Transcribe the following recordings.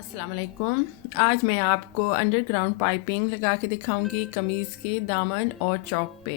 अस्सलाम वालेकुम। आज मैं आपको अंडरग्राउंड पाइपिंग लगा के दिखाऊंगी कमीज़ के दामन और चौक पे।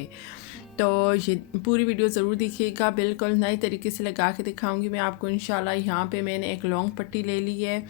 तो ये पूरी वीडियो ज़रूर देखिएगा, बिल्कुल नए तरीके से लगा के दिखाऊंगी मैं आपको इंशाल्लाह। यहाँ पे मैंने एक लॉन्ग पट्टी ले ली है,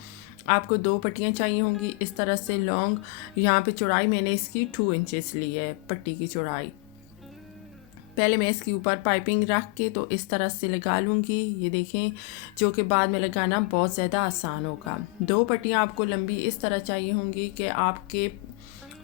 आपको 2 पट्टियाँ चाहिए होंगी इस तरह से लॉन्ग। यहाँ पे चौड़ाई मैंने इसकी 2 इंचेस ली है, पट्टी की चौड़ाई। पहले मैं इसके ऊपर पाइपिंग रख के तो इस तरह से लगा लूँगी, ये देखें, जो कि बाद में लगाना बहुत ज़्यादा आसान होगा। 2 पट्टियाँ आपको लंबी इस तरह चाहिए होंगी कि आपके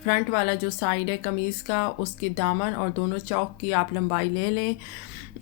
फ्रंट वाला जो साइड है कमीज़ का, उसके दामन और दोनों चौक की आप लंबाई ले लें।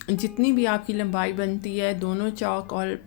जितनी भी आपकी लंबाई बनती है दोनों चौक और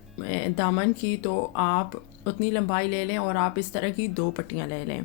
दामन की, तो आप उतनी लंबाई ले लें और आप इस तरह की 2 पट्टियाँ ले लें,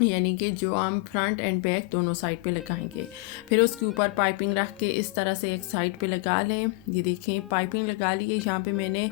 यानी कि जो हम फ्रंट एंड बैक दोनों साइड पे लगाएंगे। फिर उसके ऊपर पाइपिंग रख के इस तरह से एक साइड पे लगा लें। ये देखें, पाइपिंग लगा ली है यहाँ पे मैंने,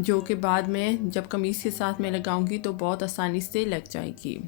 जो कि बाद में जब कमीज़ के साथ मैं लगाऊंगी तो बहुत आसानी से लग जाएगी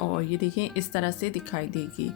और ये देखें इस तरह से दिखाई देगी।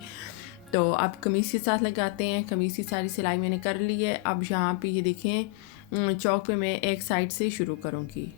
तो अब कमीज़ के साथ लगाते हैं। कमीज़ की सारी सिलाई मैंने कर ली है। अब यहाँ पे ये देखें, चौक पे मैं एक साइड से शुरू करूँगी,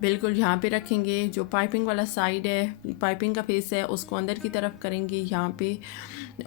बिल्कुल यहाँ पे रखेंगे। जो पाइपिंग वाला साइड है, पाइपिंग का फेस है, उसको अंदर की तरफ करेंगे यहाँ पे,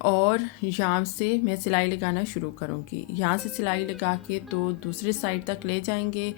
और यहाँ से मैं सिलाई लगाना शुरू करूँगी। यहाँ से सिलाई लगा के तो दूसरी साइड तक ले जाएंगे।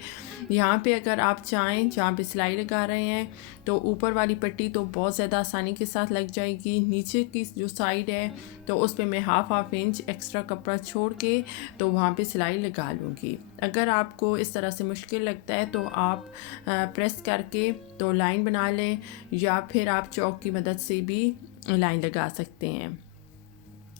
यहाँ पे अगर आप चाहें, जहाँ पे सिलाई लगा रहे हैं, तो ऊपर वाली पट्टी तो बहुत ज़्यादा आसानी के साथ लग जाएगी। नीचे की जो साइड है तो उस पर मैं हाफ इंच एक्स्ट्रा कपड़ा छोड़ के तो वहाँ पे सिलाई लगा लूँगी। अगर आपको इस तरह से मुश्किल लगता है तो आप प्रेस करके तो लाइन बना लें, या फिर आप चौक की मदद से भी लाइन लगा सकते हैं,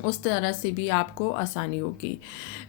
उस तरह से भी आपको आसानी होगी।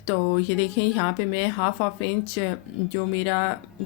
तो ये देखें, यहाँ पे मैं हाफ इंच जो मेरा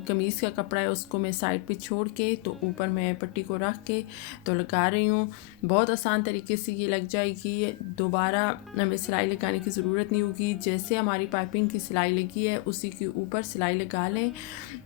कमीज़ का कपड़ा है उसको मैं साइड पे छोड़ के तो ऊपर मैं पट्टी को रख के तो लगा रही हूँ। बहुत आसान तरीके से ये लग जाएगी, दोबारा हमें सिलाई लगाने की ज़रूरत नहीं होगी। जैसे हमारी पाइपिंग की सिलाई लगी है उसी के ऊपर सिलाई लगा लें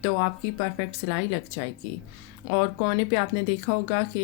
तो आपकी परफेक्ट सिलाई लग जाएगी। और कोने पे आपने देखा होगा कि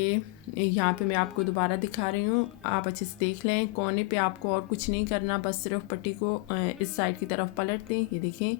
यहाँ पे मैं आपको दोबारा दिखा रही हूँ, आप अच्छे से देख लें। कोने पे आपको और कुछ नहीं करना, बस सिर्फ पट्टी को इस साइड की तरफ पलट दें। ये देखें,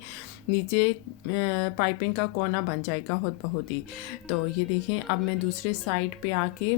नीचे पाइपिंग का कोना बन जाएगा खुद ब खुद ही। तो ये देखें, अब मैं दूसरे साइड पे आके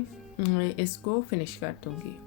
इसको फिनिश कर दूँगी।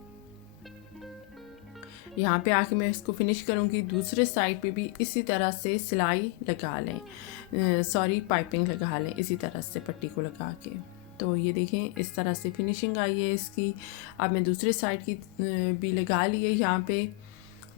यहाँ पे आके मैं इसको फिनिश करूँगी। दूसरे साइड पे भी इसी तरह से सिलाई लगा लें, पाइपिंग लगा लें इसी तरह से पट्टी को लगा के। तो ये देखें, इस तरह से फिनिशिंग आई है इसकी। अब मैं दूसरी साइड की भी लगा ली है, यहाँ पे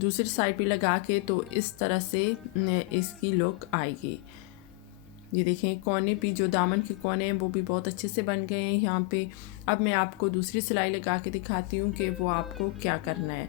दूसरी साइड भी लगा के तो इस तरह से इसकी लुक आएगी। ये देखें, कोने भी जो दामन के कोने हैं वो भी बहुत अच्छे से बन गए हैं यहाँ पे। अब मैं आपको दूसरी सिलाई लगा के दिखाती हूँ कि वो आपको क्या करना है।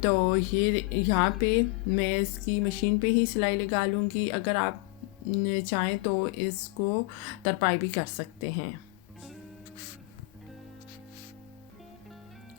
तो ये यहाँ पे मैं इसकी मशीन पे ही सिलाई लगा लूँगी। अगर आप चाहें तो इसको तरपाई भी कर सकते हैं।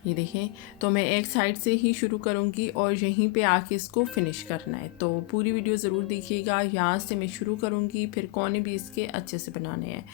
ये देखें, तो मैं एक साइड से ही शुरू करूँगी और यहीं पे आके इसको फिनिश करना है। तो पूरी वीडियो ज़रूर देखिएगा। यहाँ से मैं शुरू करूँगी, फिर कोने भी इसके अच्छे से बनाने हैं।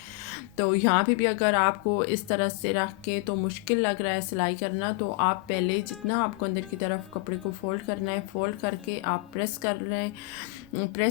तो यहाँ पे भी अगर आपको इस तरह से रख के तो मुश्किल लग रहा है सिलाई करना, तो आप पहले जितना आपको अंदर की तरफ कपड़े को फ़ोल्ड करना है, फ़ोल्ड करके आप प्रेस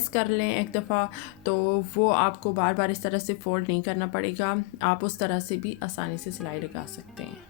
कर लें एक दफ़ा, तो वो आपको बार बार इस तरह से फ़ोल्ड नहीं करना पड़ेगा। आप उस तरह से भी आसानी से सिलाई लगा सकते हैं।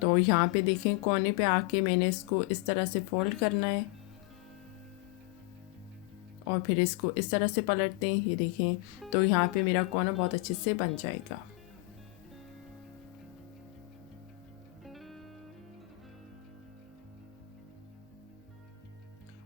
तो यहाँ पे देखें, कोने पे आके मैंने इसको इस तरह से फोल्ड करना है और फिर इसको इस तरह से पलट दें। ये देखें, तो यहाँ पे मेरा कोना बहुत अच्छे से बन जाएगा।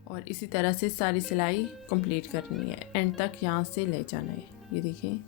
और इसी तरह से सारी सिलाई कंप्लीट करनी है, एंड तक यहाँ से ले जाना है। ये देखें,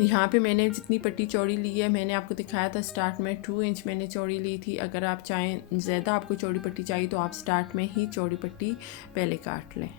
यहाँ पे मैंने जितनी पट्टी चौड़ी ली है, मैंने आपको दिखाया था स्टार्ट में 2 इंच मैंने चौड़ी ली थी। अगर आप चाहें ज़्यादा आपको चौड़ी पट्टी चाहिए तो आप स्टार्ट में ही चौड़ी पट्टी पहले काट लें।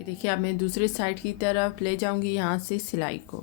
ये देखिए अब मैं दूसरी साइड की तरफ ले जाऊंगी यहाँ से सिलाई को।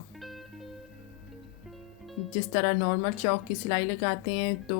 जिस तरह नॉर्मल चौक की सिलाई लगाते हैं तो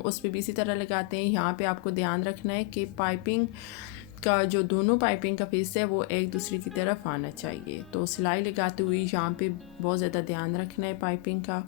उस पर भी इसी तरह लगाते हैं। यहाँ पे आपको ध्यान रखना है कि पाइपिंग का जो दोनों पाइपिंग का फेस है वो एक दूसरे की तरफ आना चाहिए। तो सिलाई लगाते हुए यहाँ पे बहुत ज़्यादा ध्यान रखना है पाइपिंग का।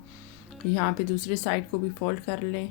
यहाँ पे दूसरी साइड को भी फोल्ड कर लें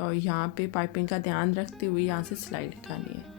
और यहाँ पे पाइपिंग का ध्यान रखते हुए यहाँ से सिलाई लगानी है।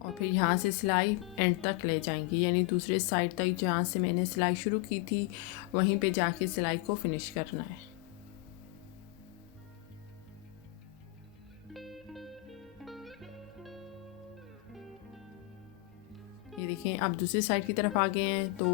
और फिर यहाँ से सिलाई एंड तक ले जाएंगी, यानी दूसरे साइड तक जहाँ से मैंने सिलाई शुरू की थी वहीं पे जाके सिलाई को फिनिश करना है। ये देखें अब दूसरी साइड की तरफ आ गए हैं। तो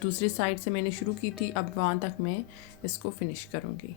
दूसरी साइड से मैंने शुरू की थी, अब वहाँ तक मैं इसको फिनिश करूँगी।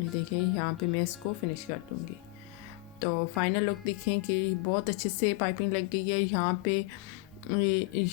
ये देखें यहाँ पे मैं इसको फिनिश कर दूँगी। तो फाइनल लुक देखें कि बहुत अच्छे से पाइपिंग लग गई है। यहाँ पे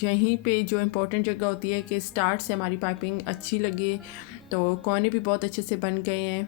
यहीं पे जो इम्पोर्टेंट जगह होती है कि स्टार्ट से हमारी पाइपिंग अच्छी लगे, तो कोने भी बहुत अच्छे से बन गए हैं।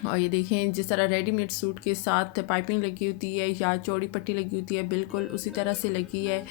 और ये देखें जिस तरह रेडीमेड सूट के साथ पाइपिंग लगी होती है या चौड़ी पट्टी लगी होती है, बिल्कुल उसी तरह से लगी है।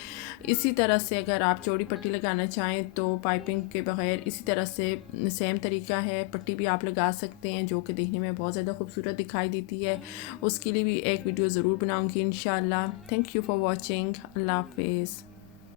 इसी तरह से अगर आप चौड़ी पट्टी लगाना चाहें तो पाइपिंग के बगैर इसी तरह से सेम तरीका है, पट्टी भी आप लगा सकते हैं जो कि देखने में बहुत ज़्यादा खूबसूरत दिखाई देती है। उसके लिए भी एक वीडियो ज़रूर बनाऊँगी इंशाल्लाह। Thank you for watching. अल्लाह हाफिज़।